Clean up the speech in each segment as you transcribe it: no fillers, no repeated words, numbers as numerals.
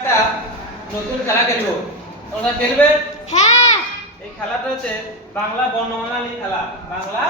একটা নতুন খেলা খেলবো, তোমরা খেলবে? হ্যাঁ। এই খেলাটা হচ্ছে বাংলা বর্ণমালা নিয়ে খেলা। বাংলা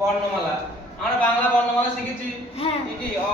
বর্ণমালা, আমরা বাংলা বর্ণমালা শিখেছি। হ্যাঁ। কি কি? অ,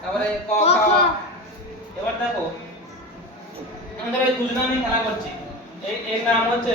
তারপরে ক খ। এবার দেখো, আমাদের এই দুজন নিয়ে খেলা করছি। এর নাম হচ্ছে,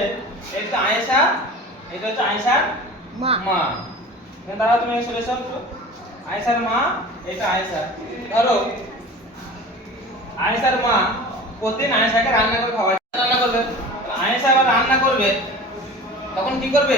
এটা আয়েশা, এটা হচ্ছে আয়েশার মা। মা। দাঁড়াও, তুমি সরে এসো একটু। আয়েশার মা, এটা আয়েশা। ধরো আয়েশার মা প্রতিদিন আয়েশাকে রান্না করে রান্না করবে। আয়েশা আবার রান্না করবে, তখন কি করবে?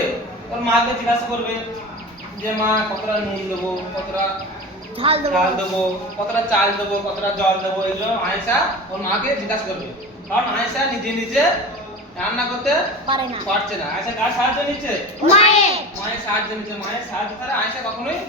ওর মাকে জিজ্ঞাসা করবে যে মা কতটা নুন দেবো, কতটা ঝাল দেবো, কতটা চাল দেবো, কতটা জল দেবো। এগুলো আয়েশা ওর মাকে জিজ্ঞাসা করবে, কারণ আয়েশা নিজে নিজে রান্না করতে পারছে না। আয়েশা কার সাহায্য নিচ্ছে? মায়ের সাহায্য নিচ্ছে। মায়ের সাহায্য ছাড়া আয়েশা কখনোই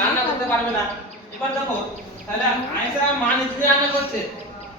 রান্না করতে পারবে না। এবার দেখো, তাহলে আয়েশা মা নিজে রান্না করছে,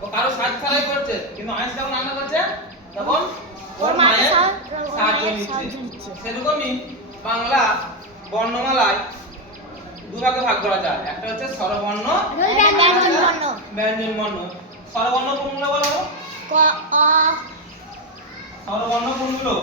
ও কারো সাহায্য ছাড়াই করছে, কিন্তু আয়েশা যখন রান্না করছে তখন ওর মায়ের সাহায্য নিচ্ছে। সেরকমই বাংলা বর্ণমালায় দুভাগে ভাগ করা যায়। একটা হচ্ছে স্বরবর্ণ, ব্যঞ্জন বর্ণ। স্বরবর্ণ কোনগুলো বলো? স্বরবর্ণ কোনগুলো?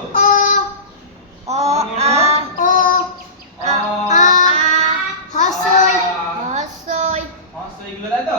এগুলো, তাই তো?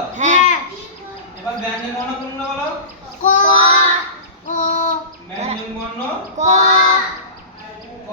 এবার ব্যঞ্জন বর্ণ কোনগুলো বলো? ব্যঞ্জন বর্ণ ক, খ,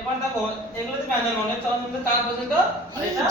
এবার দেখো, এগুলো হচ্ছে ব্যঞ্জন বর্ণ। চন্দ্র তার পর্যন্ত, আর এটা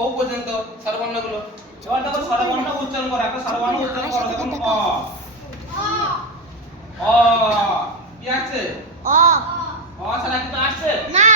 ও পর্যন্ত স্বরবর্ণগুলো। এবার দেখো স্বরবর্ণ উচ্চারণ করো। একটা স্বরবর্ণ উচ্চারণ করো। দেখুন অ, অ কি আছে? অ ছাড়া কিছু আসছে না।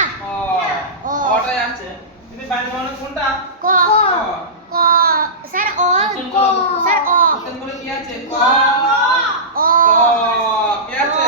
অটাই আসছে। কিন্তু ব্যঞ্জন বর্ণ কোনটা? ক। স্যার অ, স্যার অ উচ্চারণ করে কি আছে? ক, ক কি আছে?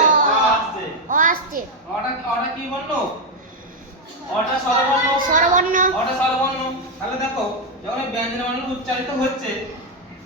অ আসছে। অটা কি বর্ণ? অটা স্বরবর্ণ। অটা স্বরবর্ণ। তাহলে দেখো, যখন এই ব্যঞ্জন বর্ণ উচ্চারিত হচ্ছে,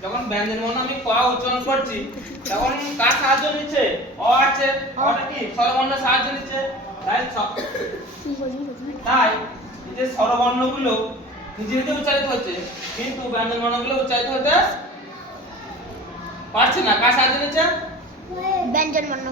যখন ব্যঞ্জন বর্ণ আমি ক উচ্চারণ করছি, তখন কার সাহায্য নিচ্ছে? অ আছে। অটা কি স্বরবর্ণের সাহায্য নিচ্ছে। তাই এই যে স্বরবর্ণগুলো নিজে নিজে উচ্চারিত হচ্ছে, কিন্তু ব্যঞ্জন বর্ণগুলো উচ্চারিত হতে পারছে না। কার সাহায্য নিচ্ছে? ব্যঞ্জন বর্ণ,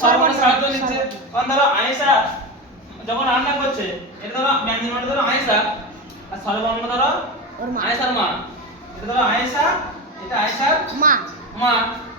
স্বরবর্ণের সাহায্য নিচ্ছে। কারণ ধরো আয়েশা যখন রান্না করছে, এটা ধরো ব্যঞ্জন বর্ণ ধরো আয়েশা, আর স্বরবর্ণ ধরো আয়েশার মা। এটা ধরো আয়েশা, এটা আয়েশার মা।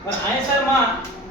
আর আয়েশার মা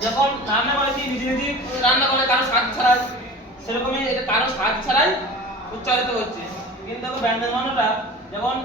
যখন রান্না করে, কি নিজে নিজে রান্না করে, কারো সাহায্য ছাড়াই। সেরকমই এটা কারো সাহায্য ছাড়াই উচ্চারিত হচ্ছে। কিন্তু দেখো ব্যঞ্জন বর্ণটা যখন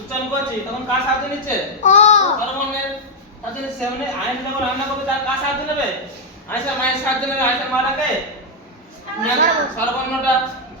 উচ্চারণ করছি, তখন কার সাহায্য নিচ্ছে? স্বরবর্ণের সাহায্য নিচ্ছে। মানে আয়েশা যখন রান্না করবে, তার কার সাহায্য নেবে? আয়েশার মায়ের সাহায্য নেবে। আয়েশার মাটাকে স্বরবর্ণটা,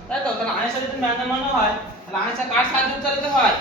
তাই তো? তাহলে আয়েশা যদি ব্যঞ্জন বর্ণ হয়, তাহলে আয়েশা কার সাহায্য উচ্চারিত হয়?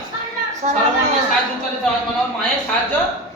স্বরবর্ণের সাহায্য উচ্চারিত হয়। মানে ওর মায়ের সাহায্য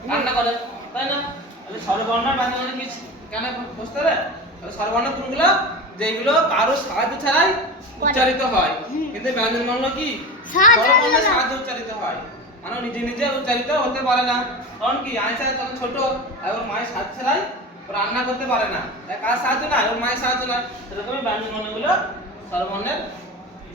রান্না করে, তাই না? তাহলে স্বরবর্ণ ব্যঞ্জন বর্ণ কি কেন বুঝতে হবে? তাহলে স্বরবর্ণ কোনগুলো? যেগুলো কারো সাহায্য ছাড়াই উচ্চারিত হয়। কিন্তু ব্যঞ্জন বর্ণ কি স্বরবর্ণের সাহায্য উচ্চারিত হয়, মানে নিজে নিজে উচ্চারিত হতে পারে না। কারণ কি আয়েশা যখন ছোট, আর ওর মায়ের সাহায্য ছাড়াই রান্না করতে পারে না। তাই কার সাহায্য নাই? ওর মায়ের সাহায্য নাই। সেরকমই ব্যঞ্জন বর্ণগুলো স্বরবর্ণের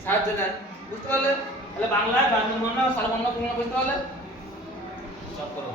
সাহায্য নেয়। বুঝতে পারলে? তাহলে বাংলায় ব্যঞ্জন বর্ণ আর স্বরবর্ণ কোনগুলো বুঝতে পারলে? স্টপ করো।